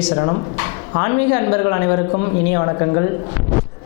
குருவே சரணம். ஆன்மீக அன்பர்கள் அனைவருக்கும் இனிய வணக்கங்கள்.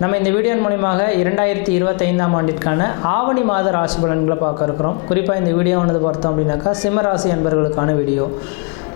நம்ம இந்த வீடியோ மூலமாக 2025ஆம் ஆண்டிற்கான ஆவணி மாத ராசி பலன்களை பார்க்க இருக்கிறோம். குறிப்பாக இந்த வீடியோவானது பார்த்தோம் அப்படின்னாக்கா சிம்மராசி அன்பர்களுக்கான வீடியோ.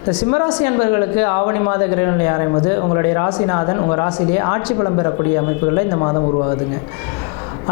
இந்த சிம்மராசி அன்பர்களுக்கு ஆவணி மாத கிரகநிலை ஆரம்பித்து உங்களுடைய ராசிநாதன் உங்கள் ராசியிலேயே ஆட்சி பலம் பெறக்கூடிய அமைப்புகளில் இந்த மாதம் உருவாகுதுங்க.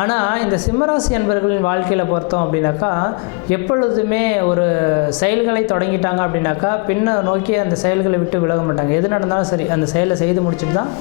ஆனால் இந்த சிம்மராசி அன்பர்களின் வாழ்க்கையில் பொறுத்தோம் அப்படின்னாக்கா எப்பொழுதுமே ஒரு செயல்களை தொடங்கிட்டாங்க அப்படின்னாக்கா பின்ன நோக்கி அந்த செயல்களை விட்டு விலக மாட்டாங்க. எது நடந்தாலும் சரி அந்த செயலை செய்து முடிச்சுட்டு தான்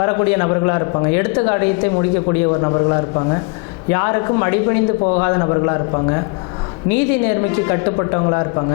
வரக்கூடிய நபர்களாக இருப்பாங்க. எடுத்த காரியத்தை முடிக்கக்கூடிய ஒரு நபர்களாக இருப்பாங்க. யாருக்கும் அடிபணிந்து போகாத நபர்களாக இருப்பாங்க. நீதி நேர்மைக்கு கட்டுப்பட்டவங்களாக இருப்பாங்க.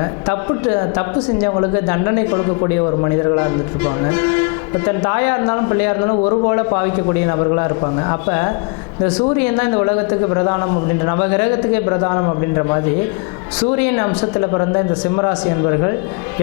தப்பு செஞ்சவங்களுக்கு தண்டனை கொடுக்கக்கூடிய ஒரு மனிதர்களாக இருந்துட்டு இருப்பாங்க. தன் தாயாக இருந்தாலும் பிள்ளையாக இருந்தாலும் ஒரு போல பாவிக்கக்கூடிய நபர்களாக இருப்பாங்க. அப்போ இந்த சூரியன் தான் இந்த உலகத்துக்கு பிரதானம் அப்படின்ற நவகிரகத்துக்கே பிரதானம் அப்படின்ற மாதிரி சூரியன் அம்சத்தில் பிறந்த இந்த சிம்மராசி அன்பர்கள்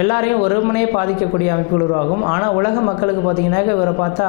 எல்லாரையும் ஒருமனையே பாதிக்கக்கூடிய அமைப்புகள் உருவாகும். ஆனால் உலக மக்களுக்கு பார்த்திங்கன்னாக்க இவரை பார்த்தா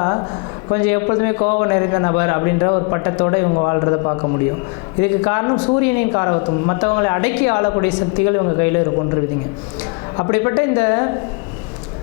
கொஞ்சம் எப்பொழுதுமே கோபம் நிறைந்த நபர் அப்படின்ற ஒரு பட்டத்தோடு இவங்க வாழ்கிறத பார்க்க முடியும். இதுக்கு காரணம் சூரியனின் காரகத்துவம். மற்றவங்களை அடக்கி ஆளக்கூடிய சக்திகள் இவங்க கையில் இருக்குன்றிருவீங்க. அப்படிப்பட்ட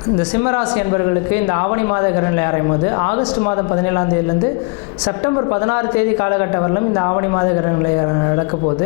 இந்த சிம்மராசி அன்பர்களுக்கு இந்த ஆவணி மாத கிரகநிலை ஆரம்பித்து ஆகஸ்ட் மாதம் 17ஆம் தேதியிலேருந்து செப்டம்பர் 16 தேதி காலகட்டம் வரலும் இந்த ஆவணி மாத கிரகநிலை நடக்க போகுது.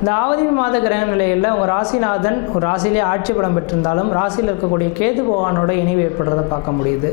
இந்த ஆவணி மாத கிரகநிலையில் உங்கள் ராசிநாதன் ஒரு ராசியிலே ஆட்சி பலம் பெற்றிருந்தாலும் ராசியில் இருக்கக்கூடிய கேது பகவானோட இணைவு ஏற்படுறதை பார்க்க முடியுது.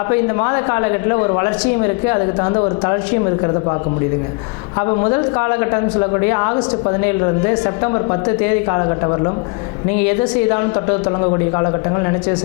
அப்போ இந்த மாத காலகட்டத்தில் ஒரு வளர்ச்சியும் இருக்குது, அதுக்கு தகுந்த ஒரு தளர்ச்சியும் இருக்கிறத பார்க்க முடியுதுங்க. அப்போ முதல் காலகட்டம்னு சொல்லக்கூடிய ஆகஸ்ட் 17லேருந்து செப்டம்பர் 10 தேதி காலகட்டம் வரலும் நீங்கள் எதை செய்தாலும் தொட்டு தொடங்கக்கூடிய காலகட்டங்கள், நினச்ச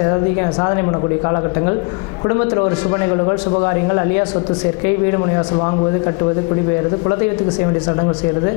சாதனை பண்ணக்கூடிய காலகட்டங்கள், குடும்பத்தில் ஒரு சுப நிகழ்வுகள், சுபகாரியங்கள், அலியா சொத்து சேர்க்கை, வீடு மணிவாசல் வாங்குவது, கட்டுவது, குடிபெயர்றது, குலதெய்வத்துக்கு செய்ய வேண்டிய சடங்குகள் செய்கிறது,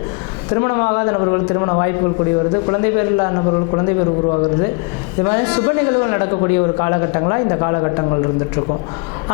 திருமணமாகாத நபர்கள் திருமண வாய்ப்புகள் கூடி வருது, குழந்தை பேர் இல்லாத நபர்கள் குழந்தை பேர் உருவாகிறது, இது மாதிரி சுப நிகழ்வுகள் நடக்கக்கூடிய ஒரு காலகட்டங்களாக இந்த காலகட்டங்கள் இருந்துகிட்ருக்கும்.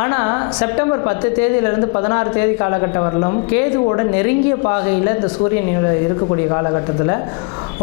ஆனால் செப்டம்பர் 10 தேதியிலிருந்து 16 தேதி காலகட்டம் வரலும் கேதுவோட நெருங்கிய பாகையில் இந்த சூரியன் இருக்கக்கூடிய காலகட்டத்தில்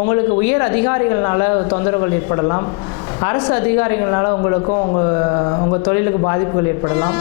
உங்களுக்கு உயர் அதிகாரிகள்னால தொந்தரவுகள் ஏற்படலாம். அரசு அதிகாரிகள்னால உங்களுக்கும் உங்கள் தொழிலுக்கு பாதிப்புகள் ஏற்படலாம்.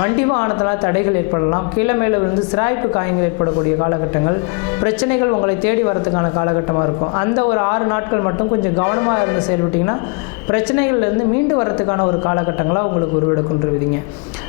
வண்டி வாகனத்தினால் தடைகள் ஏற்படலாம். கீழே மேலே விழுந்து சிராய்ப்பு காயங்கள் ஏற்படக்கூடிய காலகட்டங்கள், பிரச்சனைகள் உங்களை தேடி வரதுக்கான காலகட்டமாக இருக்கும். அந்த ஒரு 6 நாட்கள் மட்டும் கொஞ்சம் கவனமாக இருந்து செயல்பட்டிங்கன்னா பிரச்சனைகள்லேருந்து மீண்டு வரதுக்கான ஒரு காலகட்டங்களாக உங்களுக்கு உருவெடுக்கின்றிருவீங்க.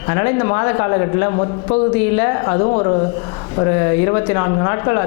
அதனால் இந்த மாத காலகட்டத்தில் முற்பகுதியில் அதுவும் ஒரு 24 நாட்கள்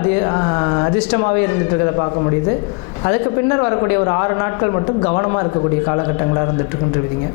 அதிர்ஷ்டமாகவே இருந்துகிட்டு இருக்கிறத பார்க்க முடியுது. அதுக்கு பின்னர் வரக்கூடிய ஒரு 6 நாட்கள் மட்டும் கவனமாக இருக்கக்கூடிய காலகட்டங்களாக இருந்துகிட்ருக்கின்றிருவீங்க.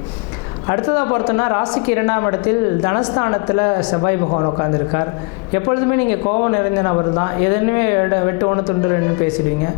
அடுத்ததாக பார்த்தோன்னா ராசிக்கு 2ஆம் இடத்தில் தனஸ்தானத்தில் செவ்வாய் பகவான் உட்காந்துருக்கார். எப்பொழுதுமே நீங்கள் கோபம் நிறைந்த நபர் தான், எதுவுமே வெட்டு ஒன்று துண்டு ரெண்டுன்னு பேசிடுவீங்க.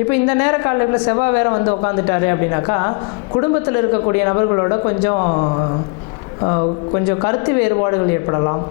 இப்போ இந்த நேர காலத்தில் செவ்வாய் வேறு வந்து உட்காந்துட்டாரு அப்படின்னாக்கா குடும்பத்தில் இருக்கக்கூடிய நபர்களோட கொஞ்சம் கருத்து வேறுபாடுகள் ஏற்படலாம்.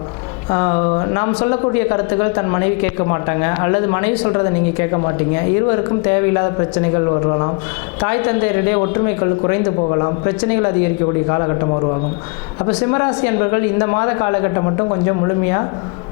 நாம் சொல்லக்கூடிய கருத்துக்கள் தன் மனைவி கேட்க மாட்டாங்க, அல்லது மனைவி சொல்கிறத நீங்கள் கேட்க மாட்டீங்க. இருவருக்கும் தேவையில்லாத பிரச்சனைகள் வரலாம். தாய் தந்தையரிடையே ஒற்றுமைகள் குறைந்து போகலாம். பிரச்சனைகள் அதிகரிக்கக்கூடிய காலகட்டம் உருவாகும். அப்போ சிம்மராசி என்பர்கள் இந்த மாத காலகட்டம் மட்டும் கொஞ்சம் முழுமையாக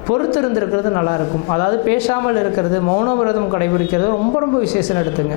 பொறுத்து இருந்திருக்கிறது நல்லாயிருக்கும். அதாவது பேசாமல் இருக்கிறது, மௌன விரதம் கடைபிடிக்கிறது ரொம்ப விசேஷம் எடுத்துங்க.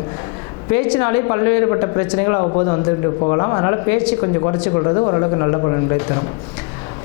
பேச்சினாலே பல்வேறுபட்ட பிரச்சனைகள் அவ்வப்போது வந்துட்டு போகலாம். அதனால் பேச்சு கொஞ்சம் குறைச்சி கொள்வது ஓரளவுக்கு நல்ல பலன்களை தரும்.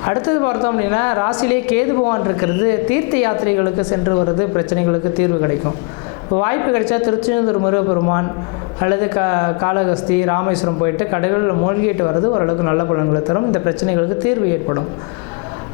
அடுத்தது பார்த்தோம் அப்படின்னா ராசியிலே கேது பகவான் இருக்கிறது தீர்த்த யாத்திரைகளுக்கு சென்று வர்றது பிரச்சனைகளுக்கு தீர்வு கிடைக்கும். இப்போ வாய்ப்பு கிடைச்சா திருச்செந்தூர் முருகப்பெருமான் அல்லது காளகஸ்தி, ராமேஸ்வரம் போயிட்டு கடல்களில் மூழ்கிட்டு வர்றது ஓரளவுக்கு நல்ல பலன்களை தரும். இந்த பிரச்சனைகளுக்கு தீர்வு ஏற்படும்.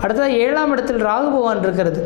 அடுத்தது 7ஆம் இடத்தில் ராகு பகவான் இருக்கிறது.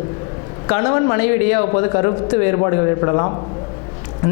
கணவன் மனைவியிடையே அவ்வப்போது கருத்து வேறுபாடுகள் ஏற்படலாம்.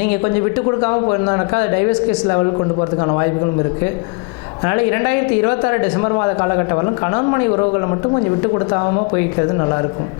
நீங்கள் கொஞ்சம் விட்டு கொடுக்காமல் போயிருந்தானாக்கா அது டைவர்ஸ் கேஸ் லெவலுக்கு கொண்டு போகிறதுக்கான வாய்ப்புகளும் இருக்குது. அதனால் 2026 டிசம்பர் மாத காலகட்டம் வரலும் கணவன் மனைவி உறவுகளை மட்டும் கொஞ்சம் விட்டு கொடுத்தாமல் போய்க்கிறது நல்லாயிருக்கும்.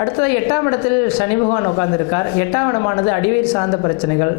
அடுத்தது 8ஆம் இடத்தில் சனி பகவான் உட்காந்துருக்கார். 8ஆம் இடமானது அடிவயிறு சார்ந்த பிரச்சனைகள்.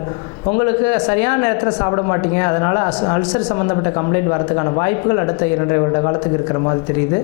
உங்களுக்கு சரியான நேரத்தில் சாப்பிட மாட்டீங்க, அதனால் அல்சர் சம்மந்தப்பட்ட கம்ப்ளைண்ட் வரதுக்கான வாய்ப்புகள் அடுத்த 2.5 வருட காலத்துக்கு இருக்கிற மாதிரி தெரியுது.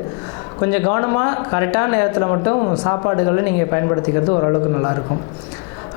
கொஞ்சம் கவனமாக கரெக்டான நேரத்தில் மட்டும் சாப்பாடுகளை நீங்கள் பயன்படுத்திக்கிறது ஓரளவுக்கு நல்லாயிருக்கும்.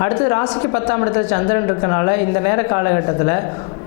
அடுத்து ராசிக்கு 10ஆம் இடத்துல சந்திரன் இருக்கனால இந்த நேர காலகட்டத்தில்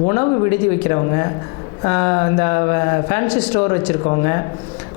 உணவு விடுதி வைக்கிறவங்க, இந்த ஃபேன்சி ஸ்டோர் வச்சுருக்கவங்க,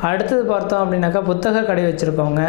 அடுத்தது பார்த்தோம் அப்படின்னாக்கா புத்தக கடை வச்சுருக்கவங்க,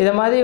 இதை மாதிரி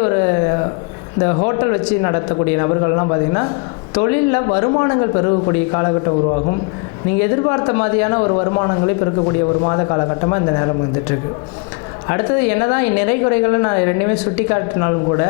இந்த ஹோட்டல் வச்சு நடத்தக்கூடிய நபர்கள்லாம் பார்த்திங்கன்னா தொழிலில் வருமானங்கள் பெருகக்கூடிய காலகட்டம் உருவாகும். நீங்கள் எதிர்பார்த்த மாதிரியான ஒரு வருமானங்களை பெருக்கக்கூடிய ஒரு மாத காலகட்டமாக இந்த நேரம் வந்துட்டுருக்கு. அடுத்தது என்னதான் நிறை குறைகளை நான் ரெண்டுமே சுட்டி காட்டினாலும் கூட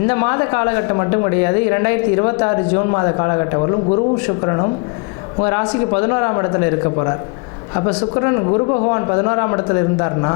இந்த மாத காலகட்டம் மட்டும் கிடையாது. 2026 ஜூன் மாத காலகட்டம் வரலும் குருவும் சுக்கிரனும் உங்கள் ராசிக்கு 11ஆம் இடத்துல இருக்க போகிறார். அப்போ சுக்கிரன் குரு பகவான் 11ஆம் இடத்துல இருந்தார்னா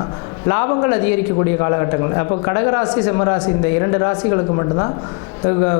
லாபங்கள் அதிகரிக்கக்கூடிய காலகட்டங்கள். அப்போ கடகராசி சிம்மராசி இந்த 2 ராசிகளுக்கு மட்டும்தான்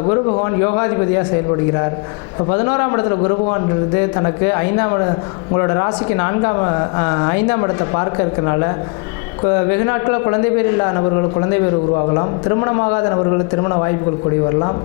குரு பகவான் யோகாதிபதியாக செயல்படுகிறார். இப்போ 11ஆம் இடத்துல குரு பகவான் இருந்து தனக்கு உங்களோட ராசிக்கு 5ஆம் இடத்தை பார்க்க இருக்கனால வெகு நாட்களில் குழந்தை பேர் இல்லாத நபர்களுக்கு குழந்தை பேர் உருவாகலாம். திருமணமாகாத நபர்களுக்கு திருமண வாய்ப்புகள் கூடி வரலாம்.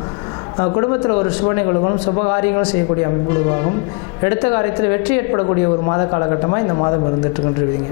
குடும்பத்தில் ஒரு சுப நிகழ்வுகளும் சுபகாரியங்களும் செய்யக்கூடிய அமைப்பு உருவாகும். எடுத்த காரியத்தில் வெற்றி ஏற்படக்கூடிய ஒரு மாத காலகட்டமாக இந்த மாதம் இருந்துட்டுருக்குன்றீங்க.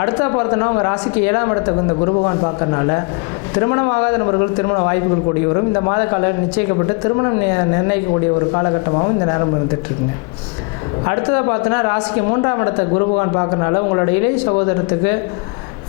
அடுத்த பார்த்தோன்னா உங்கள் ராசிக்கு 7ஆம் இடத்துக்கு இந்த குரு பகவான் பார்க்கறனால திருமணமாகாத நபர்கள் திருமண வாய்ப்புகள் கூடி வரும். இந்த மாத கால நிச்சயிக்கப்பட்டு திருமணம் நிர்ணயிக்கக்கூடிய ஒரு காலகட்டமாகவும் இந்த நேரம் இருந்துகிட்ருக்குங்க. அடுத்ததாக பார்த்தோன்னா ராசிக்கு 3ஆம் இடத்தை குரு பகவான் பார்க்கறனால உங்களோட இளைய சகோதரத்துக்கு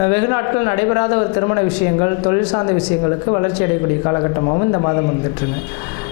வெகு நாட்கள் நடைபெறாத ஒரு திருமண விஷயங்கள், தொழில் சார்ந்த விஷயங்களுக்கு வளர்ச்சி அடையக்கூடிய காலகட்டமாகவும் இந்த மாதம் வந்துட்டுருங்க.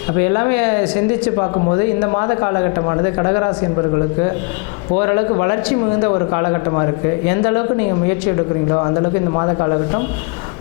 அப்போ எல்லாமே சிந்தித்து பார்க்கும்போது இந்த மாத காலகட்டமானது கடகராசி என்பவர்களுக்கு ஓரளவுக்கு வளர்ச்சி மிகுந்த ஒரு காலகட்டமாக இருக்குது. எந்த அளவுக்கு நீங்கள் முயற்சி எடுக்கிறீங்களோ அந்தளவுக்கு இந்த மாத காலகட்டம்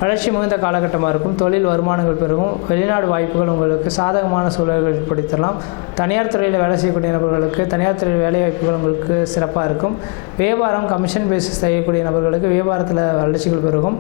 வளர்ச்சி மிகுந்த காலகட்டமாக இருக்கும். தொழில் வருமானங்கள் பெருகும். வெளிநாடு வாய்ப்புகள் உங்களுக்கு சாதகமான சூழல்கள் ஏற்படுத்தலாம். தனியார் துறையில் வேலை செய்யக்கூடிய நபர்களுக்கு தனியார் துறையில் வேலை வாய்ப்புகள் உங்களுக்கு சிறப்பாக இருக்கும். வியாபாரம் கமிஷன் பேசிஸ் செய்யக்கூடிய நபர்களுக்கு வியாபாரத்தில் வளர்ச்சிகள் பெருகும்.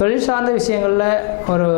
தொழில் சார்ந்த விஷயங்களில் ஒரு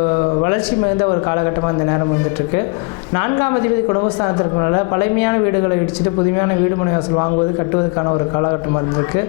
வளர்ச்சி மிகுந்த ஒரு காலகட்டமாக இந்த நேரம் வந்துட்டுருக்கு. 4ஆம் அதிபதி குடும்பஸ்தானத்திற்குனால பழமையான வீடுகளை இடிச்சிட்டு புதுமையான வீடு மனை வாசல் வாங்குவது கட்டுவதற்கான ஒரு காலகட்டமாக இருந்திருக்கு.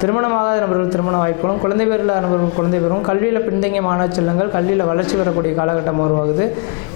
திருமணமாகாத நபர்கள் திருமண வாய்ப்புகளும் குழந்தை பேர் இல்லாத நபர்கள் குழந்தை பேரும் கல்வியில் பின்தங்கிய மாணவ செல்வங்கள் கல்வியில் வளர்ச்சி பெறக்கூடிய காலகட்டம் உருவாகுது.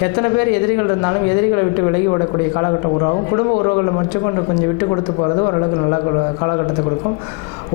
எத்தனை பேர் எதிரிகள் இருந்தாலும் எதிரிகளை விட்டு விலகி விடக்கூடிய காலகட்டம் உருவாகும். குடும்ப உறவுகளை மட்டும் கொஞ்சம் விட்டு கொடுத்து போகிறது ஓரளவுக்கு நல்ல காலகட்டத்தை கொடுக்கும்.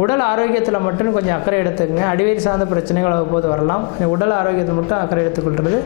உடல் ஆரோக்கியத்தில் மட்டும் கொஞ்சம் அக்கறை எடுத்துக்கங்க. அடிவயிறு சார்ந்த பிரச்சனைகள் அவ்வப்போது வரலாம். உடல் ஆரோக்கியத்தை மட்டும் அக்கறை எடுத்துக்கொள்வது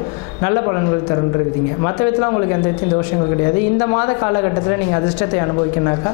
நல்ல பலன்கள் தருன்றீங்க. மற்ற விதத்தில் உங்களுக்கு எந்த விதத்தையும் தோஷங்கள் கிடையாது. இந்த மாத காலகட்டத்தில் நீங்கள் அதிர்ஷ்டத்தை அனுபவிக்கணாக்கா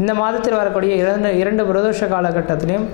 இந்த மாதத்தில் வரக்கூடிய 2 பிரதோஷ காலகட்டத்திலையும்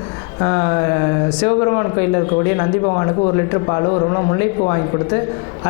சிவபெருமான் கோயிலில் இருக்கக்கூடிய நந்தி பகவானுக்கு 1 லிட்டர் பால் 1 முழம் முல்லைப்பூ வாங்கி கொடுத்து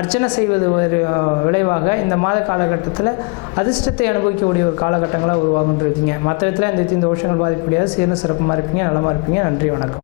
அர்ச்சனை செய்வது ஒரு விளைவாக இந்த மாத காலகட்டத்தில் அதிர்ஷ்டத்தை அனுபவிக்கக்கூடிய ஒரு காலகட்டங்களாக உருவாகுன்றீங்க. மற்ற விதத்தில் எந்த விதத்தையும் தோஷங்கள் பாதிக்க முடியாது. சீர்னு சிறப்புமாக இருப்பீங்க, நலமாக இருப்பீங்க. நன்றி, வணக்கம்.